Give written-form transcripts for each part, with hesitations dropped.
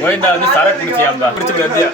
கோவிந்தா வந்து சரக்கு குடிச்சியாம்பா குடிச்சு வந்தியா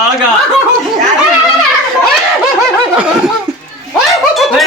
ஆகா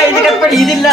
இது கட் பண்ணி இது இல்ல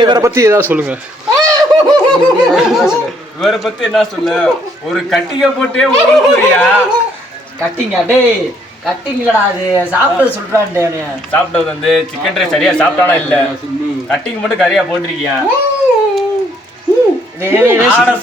இவரை பத்தி ஏதாவது சொல்லுங்க. இவரை பத்தி என்ன சொல்ல? ஒரு கட்டிங்க போட்டே ஒழுங்குறியா? கட்டிங்க டேய் கட்டிங் இல்லடா அது சாப்பிட்டது சொல்றான்டே. சாப்பிட்டது வந்து சிக்கன் ரைஸ் சரியா சாப்பிட்டானா இல்ல, கட்டிங் மட்டும் கறியா போட்டிருக்கியா?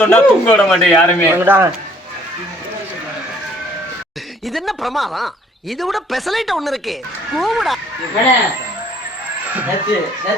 சொன்னா தூங்க விட மாட்டேன் யாருமே. இது என்ன பிரமாதம்? இது விட பெசலைட் ஒண்ணு இருக்கு. கூவுடா நேத்து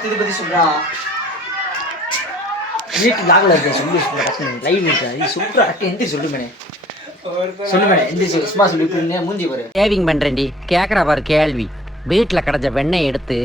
இத பத்தி சொல்றா. வீட்டு லாக்ல இருக்க சொல்லு லைவ் இருக்கு. இது சொல்றா எந்திரி சொல்லுங்கனே. சொல்லுங்க எந்திரி சும்மா சொல்லி இப்படி மூஞ்சி பாரு. சேவிங் பண்றேன்டி. கேக்குறா பாரு கேள்வி. வீட்டுல கிடைச்ச வெண்ணெய் எடுத்து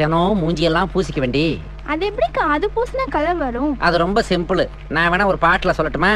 தினம் மூஞ்சியெல்லாம் பூசிக்க வேண்டி. அது எப்படிக்கா அது பூசினா கலர் வரும்? அது ரொம்ப சிம்பிள். நான் வேணா ஒரு பாட்டுல சொல்லட்டுமா?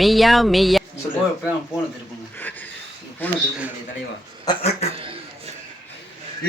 மெய்யா மெய்யா போன திருப்புங்க தலைவா.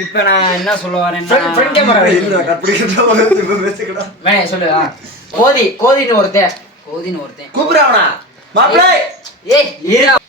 இப்ப நான் என்ன சொல்ல வரேன்னா சொல்லு. கோதின்னு ஒருத்தன் கூப்பிடுறாவனா மாப்பிள்ளை. ஏய்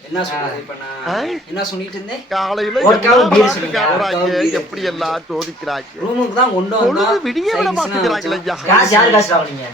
என்ன சொல்றது? இப்ப நான் என்ன சொல்லிட்டு இருந்தேன்? காலையில எப்படி எல்லாம் சோதிக்கிறாங்க. ரூமுக்கு தான் கொண்டு வந்தா விடிய விட மாட்டேங்கிறாங்களே. காசு யாரு காசு ராவீங்க?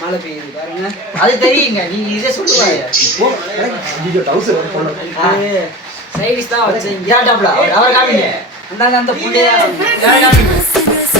மழை பெய்யுது பாருங்க. அது தெரியுங்க. நீங்க இதே சொல்லுவாங்க. சைடிஸ் தான் வச்சீங்க. யாடாப்ல அவர் காமிங்க. அந்தாங்க அந்த புள்ளையா காமிங்க.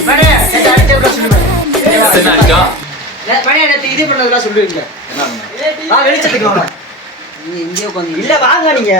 மணி செட் அடிச்சு விட சொல்லுங்க. என்ன அடிச்சா? மணி நேத்து இது பண்ணதெல்லாம் சொல்லுவீங்க. வா வெளிச்சத்துக்கு வாங்க. நீங்க இங்கே உட்கார்ந்து இல்ல வாங்க நீங்க.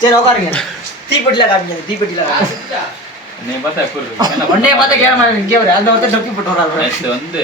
சரி உட்காருங்க. தீப்பெட்டில காமிங்க. தீப்பெட்டில காமிங்க. என்னைய பார்த்தா எப்படி இருக்கு? ஒண்ணே பார்த்தா கேமரா இங்கே வர அந்த ஒருத்தர் டொப்பி போட்டு வராரு. இது வந்து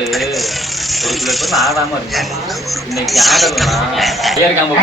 ஒரு சில பேர் ஆடாம இருக்காங்க. இன்னைக்கு ஆடணும்னா ஏற்காம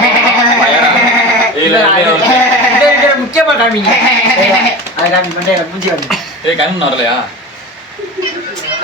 இல்ல முக்கியமா காமிங்க. அத காமி பண்ணே மூஞ்சி வந்து. ஏய் கண்ணு வரலையா?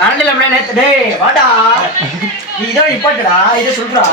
கரண்டில அப்படியே நேத்து டேய் வாடா. நீ இதோ நிப்பாட்டுடா. இத சொல்றா.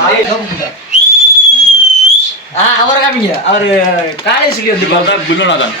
அவரை காமிங்க. அவரு காலேஜ் சொல்லி வந்து குல்லுநாதன்.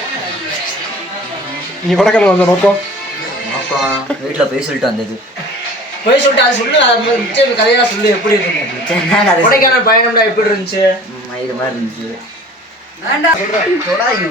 நீ வடக்கல வந்த நோக்கம் வீட்டுல போய் சொல்லிட்டு வந்தது. போய் சொல்லிட்டு அது சொல்லு. அது மிச்சம் கதையெல்லாம் சொல்லு. எப்படி இருக்கு கொடைக்கானல் பயணம்னா எப்படி இருந்துச்சு? இது மாதிரி இருந்துச்சு.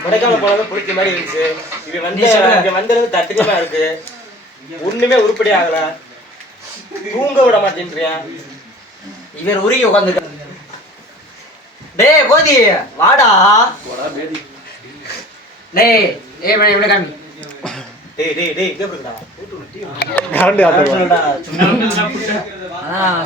கொடைக்கானல் போனது பிடிச்ச மாதிரி இருந்துச்சு. இது வந்து இங்க வந்தது தட்டுக்கமா இருக்கு. ஒண்ணுமே உருப்படி ஆகல. தூங்க விட மாட்டேன்றியா? இவர் உருகி உட்காந்துருக்க. டேய் கோதி வாடா. டேய் இவனை காமி.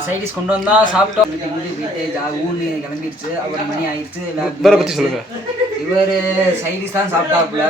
சைடிஸ் கொண்டு வந்தா சாப்பிட்டோம். ஊன்னு கிளம்பிடுச்சு. அப்புறம் மணி ஆயிடுச்சு. இவரு சைடிஸ் தான் சாப்பிட்டாப்புல.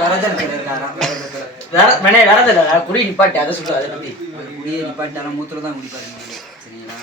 விரதத்துல இருக்காராம். விரதத்துல குடி நிப்பாட்டி அதை சொல்லுது. அதை பத்தி குடியை நிப்பாட்டி மூத்துல தான் குடிப்பாருங்க. சரிங்களா?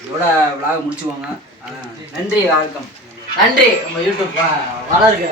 இதோட விளாக முடிச்சுக்கோங்க. நன்றி வணக்கம். நன்றி. நம்ம யூடியூப் வளருக்கு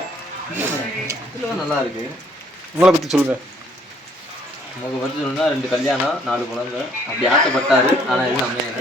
நல்லா இருக்கு. உங்களை பத்தி சொல்லுங்க. உங்க பத்தி சொல்லணும்னா 2 கல்யாணம் 4 குழந்தை அப்படி ஆசைப்பட்டாரு. ஆனா எதுவும் அமையாது.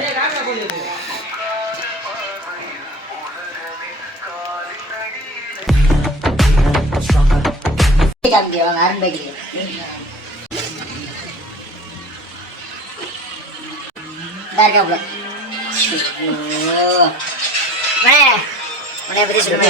உன்னை பத்தி சொல்லுங்க.